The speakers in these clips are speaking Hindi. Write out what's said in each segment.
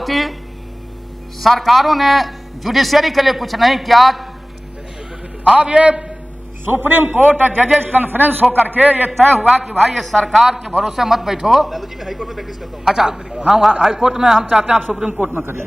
मायावती सरकारों ने जुडिशरी के लिए कुछ नहीं किया। अब ये सुप्रीम कोर्ट और जजेस कॉन्फ्रेंस हो करके ये तय हुआ कि भाई ये सरकार के भरोसे मत बैठो। अच्छा, हाँ, हाई कोर्ट में हम चाहते हैं आप सुप्रीम कोर्ट में करिए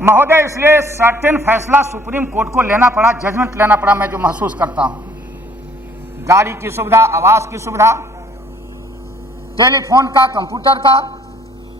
महोदय। इसलिए सर्टेन फैसला सुप्रीम कोर्ट को लेना पड़ा, जजमेंट लेना पड़ा। मैं जो महसूस करता हूँ, गाड़ी की सुविधा, आवास की सुविधा, टेलीफोन का, कंप्यूटर का।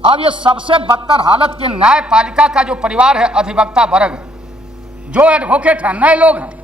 अब ये सबसे बदतर हालत की न्यायपालिका का जो परिवार है, अधिवक्ता वर्ग, जो एडवोकेट है, नए लोग हैं,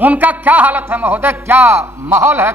उनका क्या हालत है महोदय, क्या माहौल है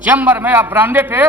चैम्बर में या ब्रांडे पे।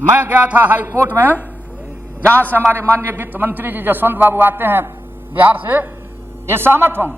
मैं गया था हाई कोर्ट में, जहां से हमारे माननीय वित्त मंत्री जी जसवंत बाबू आते हैं बिहार से। ये सहमत हूं,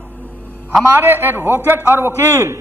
हमारे एडवोकेट और वकील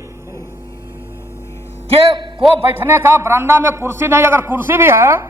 के को बैठने का बरामदा में कुर्सी नहीं, अगर कुर्सी भी है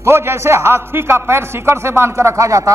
तो जैसे हाथी का पैर सीकड़ से बांध कर रखा जाता,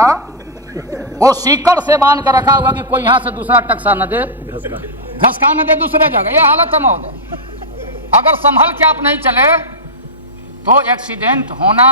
वो सीकड़ से बांध कर रखा हुआ कि कोई यहां से दूसरा टकसा न दे, घसका न दे दूसरे जगह। ये हालत है महोदय। अगर संभल के आप नहीं चले तो एक्सीडेंट होना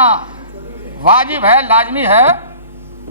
वाजिब है, लाजमी है।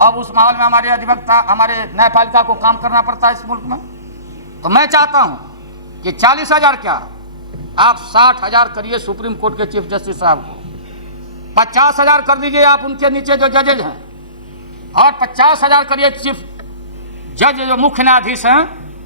अब उस माहौल में हमारे अधिवक्ता, हमारे न्यायपालिका को काम करना पड़ता है इस मुल्क में। तो मैं चाहता हूं कि 40,000 क्या, आप 60,000 करिए सुप्रीम कोर्ट के चीफ जस्टिस साहब को, 50,000 कर दीजिए आप उनके नीचे जो जजेज हैं, और 50,000 करिए चीफ जज जो मुख्य न्यायाधीश हैं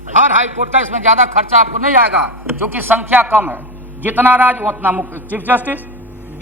हर हाई कोर्ट का। इसमें ज़्यादा खर्चा आपको नहीं आएगा क्योंकि संख्या कम है, जितना राज उतना मुख्य चीफ जस्टिस,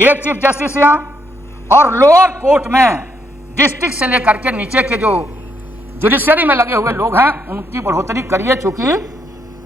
एक चीफ जस्टिस यहाँ। और लोअर कोर्ट में डिस्ट्रिक्ट से लेकर के नीचे के जो जुडिशरी में लगे हुए लोग हैं उनकी बढ़ोतरी करिए। चूँकि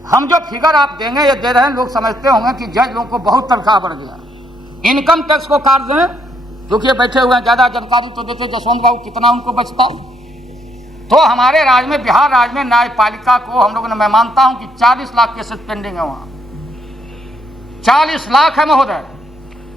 हम जो फिगर आप देंगे, ये दे रहे हैं, लोग समझते होंगे कि जज लोगों को बहुत तनख्वाह बढ़ गया। इनकम टैक्स को काट दें, क्योंकि बैठे हुए हैं, ज़्यादा जानकारी तो देते जसवंत बाबू, कितना उनको बचता। तो हमारे राज्य में, बिहार राज्य में न्यायपालिका को हम लोगों ने, मैं मानता हूं कि 40 लाख केसेस पेंडिंग है, वहां 40 लाख है महोदय।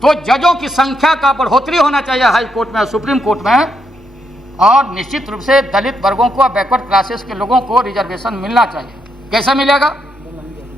तो जजों की संख्या का बढ़ोतरी होना चाहिए हाई कोर्ट में, सुप्रीम कोर्ट में। और निश्चित रूप से दलित वर्गों को, बैकवर्ड क्लासेस के लोगों को रिजर्वेशन मिलना चाहिए। कैसे मिलेगा?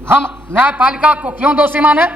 हम न्यायपालिका को क्यों दोषी माने?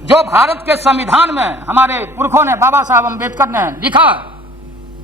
जो भारत के संविधान में हमारे पुरखों ने, बाबा साहब अम्बेडकर ने लिखा,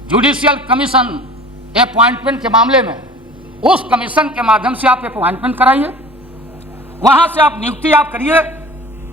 जुडिशियल कमीशन अपॉइंटमेंट के मामले में, उस कमीशन के माध्यम से आप अपॉइंटमेंट कराइए, वहां से आप नियुक्ति आप करिए,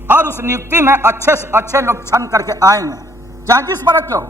और उस नियुक्ति में अच्छे से अच्छे लोग छन करके आएंगे, चाहे जिस पर क्यों।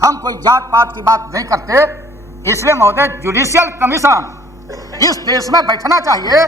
हम कोई जात पात की बात नहीं करते। इसलिए महोदय, जुडिशियल कमीशन इस देश में बैठना चाहिए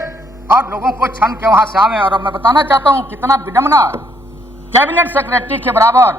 और लोगों को छन के वहां से आवे। और अब मैं बताना चाहता हूं कितना विडंबना, कैबिनेट सेक्रेटरी के बराबर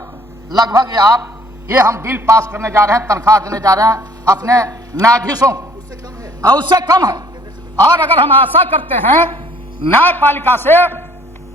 लगभग ये हम बिल पास करने जा रहे हैं, तनख्वाह देने जा रहे हैं अपने न्यायाधीशों को, उससे कम है। और अगर हम आशा करते हैं न्यायपालिका से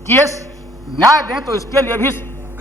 कि ये न्याय दें, तो इसके लिए भी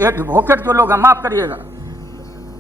एडवोकेट जो लोग हैं, माफ करिएगा,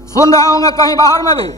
सुन रहे होंगे कहीं बाहर में भी,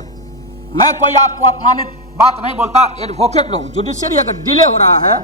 मैं कोई आपको अपमानित बात नहीं बोलता, एडवोकेट लोग, जुडिशरी अगर डिले हो रहा है,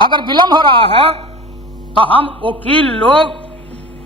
अगर विलंब हो रहा है, तो हम वकील लोग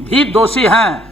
भी दोषी हैं।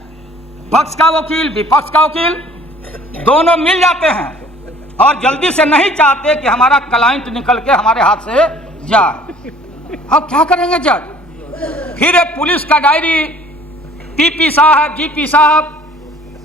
पक्ष का वकील, विपक्ष का वकील, दोनों मिल जाते हैं और जल्दी से नहीं चाहते कि हमारा क्लाइंट निकल के हमारे हाथ से जाए। अब क्या करेंगे जज? फिर पुलिस का डायरी, पीपी साहब, जीपी साहब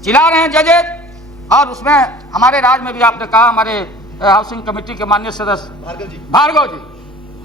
चिल्ला रहे हैं जजेज। और उसमें हमारे राज्य में भी आपने कहा, हमारे हाउसिंग कमेटी के माननीय सदस्य भार्गव जी,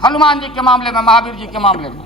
हनुमान जी के मामले में, महावीर जी के मामले में,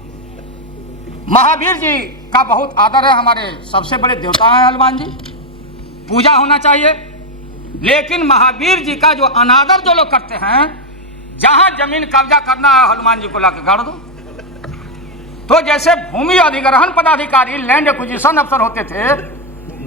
महावीर जी का बहुत आदर है, हमारे सबसे बड़े देवता हैं हनुमान जी, पूजा होना चाहिए। लेकिन महावीर जी का जो अनादर जो लोग करते हैं, जहां जमीन कब्जा करना है हनुमान जी को लाके गाड़ दो। तो जैसे भूमि अधिग्रहण पदाधिकारी, लैंड एक्विजिशन अफसर होते थे,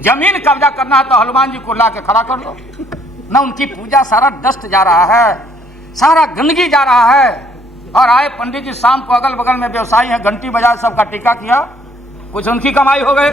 जमीन कब्जा करना है तो हनुमान जी को लाके खड़ा कर दो ना। उनकी पूजा, सारा डस्ट जा रहा है, सारा गंदगी जा रहा है। और आए पंडित जी शाम को, अगल बगल में व्यवसायी हैं, घंटी बजाए, सबका टीका किया, कुछ उनकी कमाई हो गए।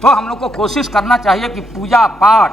तो हम लोग को कोशिश करना चाहिए कि पूजा पाठ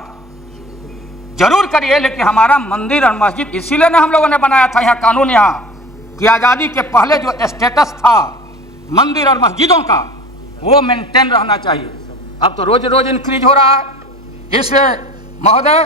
जरूर करिए, लेकिन हमारा मंदिर और मस्जिद इसीलिए ना हम लोगों ने बनाया था, यहाँ कानून, यहाँ कि आज़ादी के पहले जो स्टेटस था मंदिर और मस्जिदों का, वो मेंटेन रहना चाहिए। अब तो रोज रोज इंक्रीज हो रहा है। इसलिए महोदय,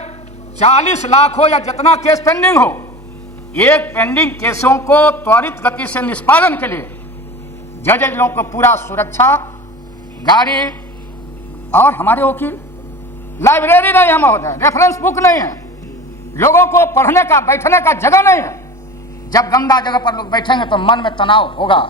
40 लाख हो या जितना केस पेंडिंग हो, एक पेंडिंग केसों को त्वरित गति से निष्पादन के लिए जजेज लोगों को पूरा सुरक्षा, गाड़ी, और हमारे वकील, लाइब्रेरी नहीं है महोदय, रेफरेंस बुक नहीं है, लोगों को पढ़ने का बैठने का जगह नहीं है। जब गंदा जगह पर लोग बैठेंगे तो मन में तनाव होगा।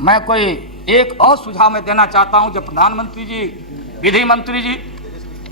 मैं कोई एक और सुझाव में देना चाहता हूं, जब प्रधानमंत्री जी, विधि मंत्री जी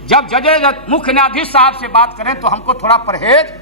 जब जजेज मुख्य न्यायाधीश साहब से बात करें तो हमको थोड़ा परहेज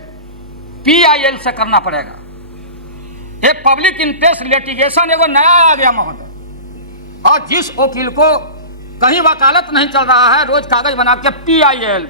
PIL से करना पड़ेगा। ये पब्लिक इंटरेस्ट लिटिगेशन एगो नया आ गया महोदय, और जिस वकील को कहीं वकालत नहीं चल रहा है, रोज कागज बना के PIL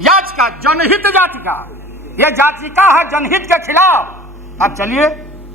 याचिका, जनहित याचिका, ये याचिका है जनहित के खिलाफ। अब चलिए,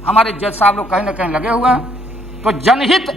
हमारे जज साहब लोग कहीं ना कहीं लगे हुए हैं, तो जनहित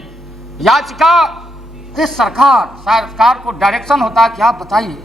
याचिका के सरकार को डायरेक्शन होता है कि आप बताइए।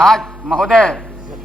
आज महोदय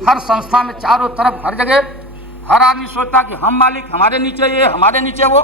हर संस्था में चारों तरफ हर जगह हर आदमी सोचता कि हम मालिक, हमारे नीचे ये, हमारे नीचे वो।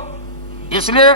इसलिए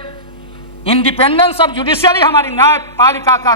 इंडिपेंडेंस ऑफ जुडिशियरी, हमारी न्यायपालिका का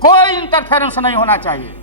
कोई इंटरफेरेंस नहीं होना चाहिए,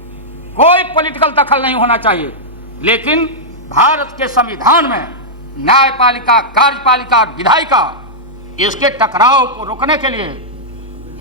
कोई पॉलिटिकल दखल नहीं होना चाहिए। लेकिन भारत के संविधान में न्यायपालिका, कार्यपालिका, विधायिका, इसके टकराव को रोकने के लिए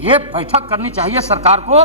ये बैठक करनी चाहिए सरकार को,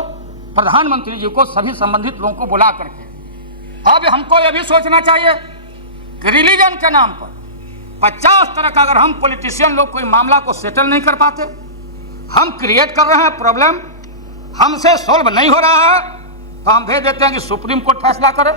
प्रधानमंत्री जी को, सभी संबंधित लोगों को बुला करके। अब हमको ये भी सोचना चाहिए कि रिलीजन के नाम पर 50 तरह का अगर हम पॉलिटिशियन लोग कोई मामला को सेटल नहीं कर पाते, हम क्रिएट कर रहे हैं प्रॉब्लम, हमसे सोल्व नहीं हो रहा है, तो हम भेज देते हैं कि सुप्रीम कोर्ट फैसला करे।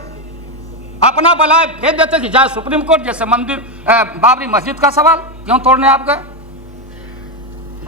अपना बलाय भेज देते हैं कि जाए सुप्रीम कोर्ट। जैसे मंदिर बाबरी मस्जिद का सवाल क्यों तोड़ने आप गए,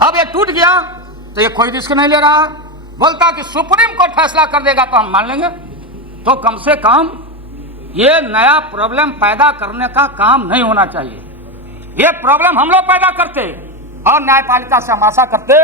अब ये टूट गया तो ये कोई रिस्क नहीं ले रहा है, बोलता कि सुप्रीम कोर्ट फैसला कर देगा तो हम मान लेंगे। तो कम से कम ये नया प्रॉब्लम पैदा करने का काम नहीं होना चाहिए। ये प्रॉब्लम हम लोग पैदा करते और न्यायपालिका से हम आशा करते,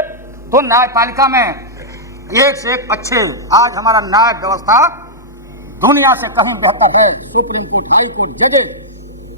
तो न्यायपालिका में एक से एक अच्छे, आज हमारा न्याय व्यवस्था दुनिया से कहीं बेहतर है। सुप्रीम कोर्ट, हाई कोर्ट, जजेज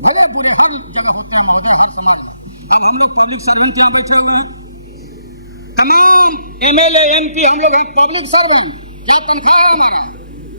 भले बुरे हर जगह होते हैं महोदय, हर समाज में। अब हम लोग पब्लिक सर्वेंट यहाँ बैठे हुए हैं, तमाम MLA MP हम लोग हैं पब्लिक सर्वेंट। क्या तनख्वाह है हमारा?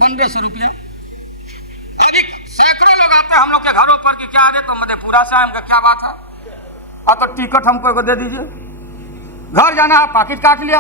1500 रुपये। अभी सैकड़ों लोग आते हैं हम लोग के घरों पर कि क्या दे, तो मधेपुरा से आए, क्या बात है, तो टिकट हमको दे दीजिए, घर जाना है, पॉकेट काट लिया।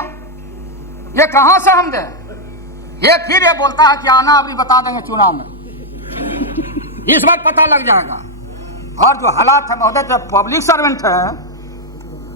ये कहां से हम दे? ये फिर ये बोलता है कि आना अभी बता देंगे चुनाव में, इस बार पता लग जाएगा। और जो हालात है महोदय, जब पब्लिक सर्वेंट है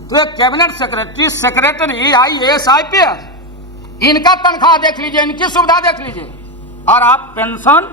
तो ये कैबिनेट सेक्रेटरी IAS IPS, इनका तनख्वाह देख लीजिए, इनकी सुविधा देख लीजिए, और आप पेंशन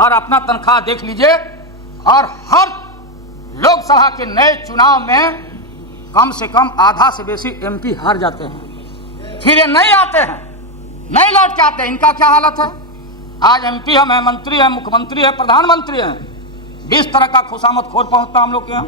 और अपना तनख्वाह देख लीजिए। और हर लोकसभा के नए चुनाव में कम से कम आधा से बेसी MP हार जाते हैं, फिर ये नहीं आते हैं, नहीं लौट के आते हैं। इनका क्या हालत है? आज MP हम है, मंत्री है, मुख्यमंत्री है, प्रधानमंत्री है, 20 तरह का खुशामद खोर पहुंचता हम लोग के यहाँ।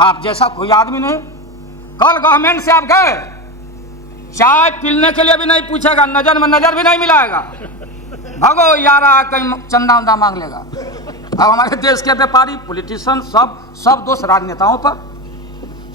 आप जैसा कोई आदमी नहीं। कल गवर्नमेंट से आप गए, चाय पीने के लिए भी नहीं पूछेगा, नजर में नजर भी नहीं मिलाएगा, भगो यार, कहीं चंदा उंदा मांग लेगा। अब हमारे देश के व्यापारी, पॉलिटिशियन, सब दोष राजनेताओं पर,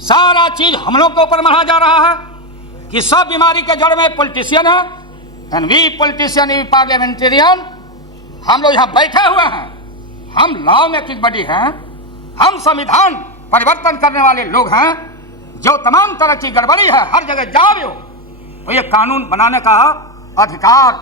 सारा चीज हम लोग के ऊपर मढ़ा जा रहा है कि सब बीमारी के जड़ में पॉलिटिशियन है। And we politician, we parliamentarian, हम लोग यहाँ बैठे हुए हैं, हम लॉ मेकिंग बॉडी हैं, हम संविधान परिवर्तन करने वाले लोग हैं। जो तमाम तरह की गड़बड़ी है हर जगह जाओ, तो ये कानून बनाने का अधिकार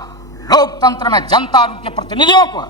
लोकतंत्र में जनता और उनके प्रतिनिधियों को,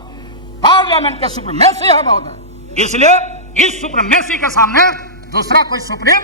पार्लियामेंट के सुप्रीमेसी है महोदय। इसलिए इस सुप्रीमेसी के सामने दूसरा कोई सुप्रीम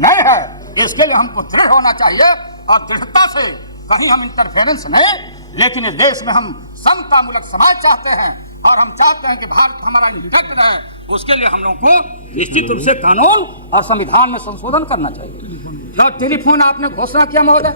नहीं है। इसके लिए हमको दृढ़ होना चाहिए, और दृढ़ता से कहीं हम इंटरफेरेंस नहीं, लेकिन इस देश में हम समतामूलक समाज चाहते हैं, और हम चाहते हैं कि भारत हमारा इंटैक्ट रहे। उसके लिए हम लोगों को निश्चित रूप से कानून और संविधान में संशोधन करना चाहिए। तो टेलीफोन आपने घोषणा किया महोदय,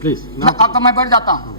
प्लीज अब तो मैं बैठ जाता हूँ।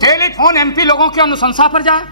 टेलीफोन MP लोगों की अनुशंसा पर जाए,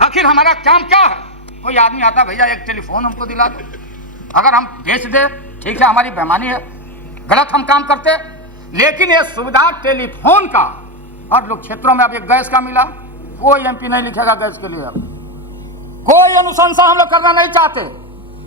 आखिर हमारा काम क्या है? कोई आदमी आता, भैया एक टेलीफोन हमको दिला दो, अगर हम बेच दे ठीक है, हमारी बेईमानी है, गलत हम काम करते। लेकिन ये सुविधा टेलीफोन का, और लोग क्षेत्रों में अब एक गैस का मिला, कोई MP नहीं लिखेगा गैस के लिए। अब कोई अनुशंसा हम लोग करना नहीं चाहते।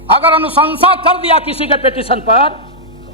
अगर अनुशंसा कर दिया किसी के पिटीशन पर,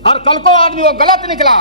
और कल को आदमी वो गलत निकला,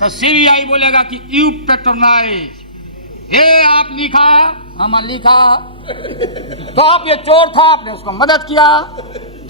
तो CBI बोलेगा कि यू पेट्रोनाइज, ये आप लिखा, हम लिखा, तो आप ये चोर था, आपने उसको मदद किया।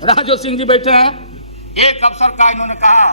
राजो सिंह जी बैठे हैं, एक अफसर का इन्होंने कहा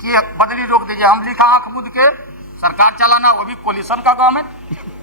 कि बदली रोक दीजिए, हम लिखा आंख मूंद के, सरकार चलाना, वो भी कोलिशन का गवर्नमेंट।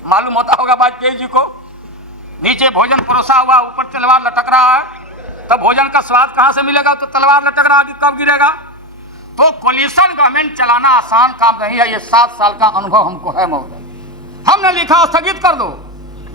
मालूम होता होगा वाजपेयी जी को। नीचे भोजन परोसा हुआ, ऊपर तलवार लटक रहा है, तो भोजन का स्वाद कहां से मिलेगा? तो तलवार लटक रहा है, कब गिरेगा? तो कोलिशन गवर्नमेंट चलाना आसान काम नहीं है। ये 7 साल का अनुभव हमको है महोदय। हमने लिखा स्थगित कर दो,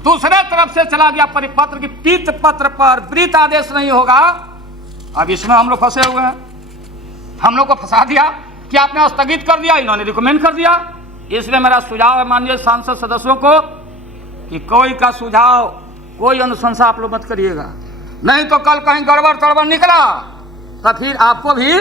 दूसरे तरफ से चला गया परिपत्र की पीत पत्र पर वृत आदेश नहीं होगा। अब इसमें हम लोग फंसे हुए हैं, हम लोग को फंसा दिया कि आपने स्थगित कर दिया, इन्होंने रिकमेंड कर दिया। इसलिए मेरा सुझाव है माननीय सांसद सदस्यों को कि कोई का सुझाव, कोई अनुशंसा आप लोग मत करिएगा, नहीं तो कल कहीं गड़बड़ तड़बड़ निकला तो फिर आपको भी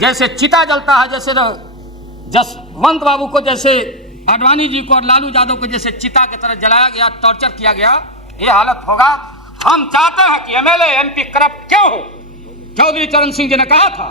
जैसे चिता जलता है, जैसे जसवंत बाबू को, जैसे आडवाणी जी को और लालू यादव को जैसे चिता की तरह जलाया गया, टॉर्चर किया गया, ये हालत होगा। हम चाहते हैं कि एमएलए एमपी करप्ट क्यों हो। चौधरी चरण सिंह जी ने कहा था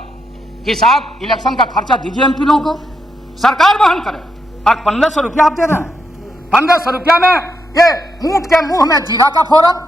कि साहब इलेक्शन का खर्चा दीजिए एमपी लोगों को, सरकार वहन करे। और 1500 रुपया आप दे रहे हैं, 1500 रुपया में ये ऊंट के मुंह में जीरा का फोरन,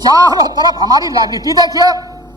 चारों तरफ हमारी लाइबिलिटी देखिए।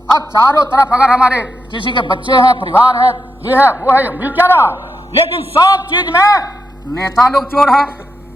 अब चारों तरफ अगर हमारे किसी के बच्चे हैं, परिवार है, ये है वो है, मिल क्या रहा। लेकिन सब चीज में नेता लोग चोर है,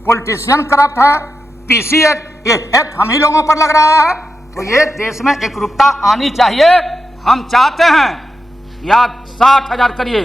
पॉलिटिशियन करप्ट है, पीसी एक्ट हम ही लोगों पर लग रहा है। तो ये देश में एकरूपता आनी चाहिए। हम चाहते हैं या 60,000 करिए,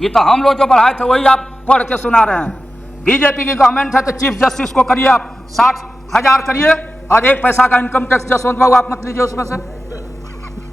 ये तो हम लोग जो बढ़ाए थे वही आप पढ़ के सुना रहे हैं। बीजेपी की गवर्नमेंट है तो चीफ जस्टिस को करिए आप 60,000 करिए, और 1 पैसा का इनकम टैक्स जसवंत बाबू आप मत लीजिए, उसमें से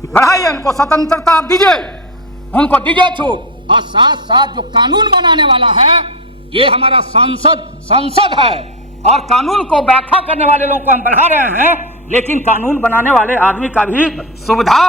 बढ़ाइए, उनको स्वतंत्रता आप दीजिए, उनको दीजिए छूट। और साथ साथ जो कानून बनाने वाला है, ये हमारा संसद है, और कानून को व्याख्या करने वाले लोगों को हम बढ़ा रहे हैं, लेकिन कानून बनाने वाले आदमी का भी सुविधा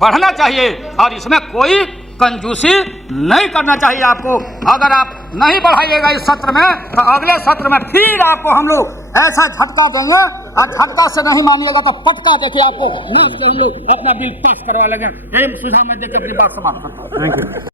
बढ़ना चाहिए, और इसमें कोई कंजूसी नहीं करना चाहिए आपको। अगर आप नहीं बढ़ाइएगा इस सत्र में, तो अगले सत्र में फिर आपको हम लोग ऐसा झटका देंगे, और झटका से नहीं मानिएगा तो पटका देखिए आपको, हम लोग अपना बिल पास करवा लेंगे। यही सुझाव मैं देकर अपनी बात समाप्त करता हूँ। Thank you.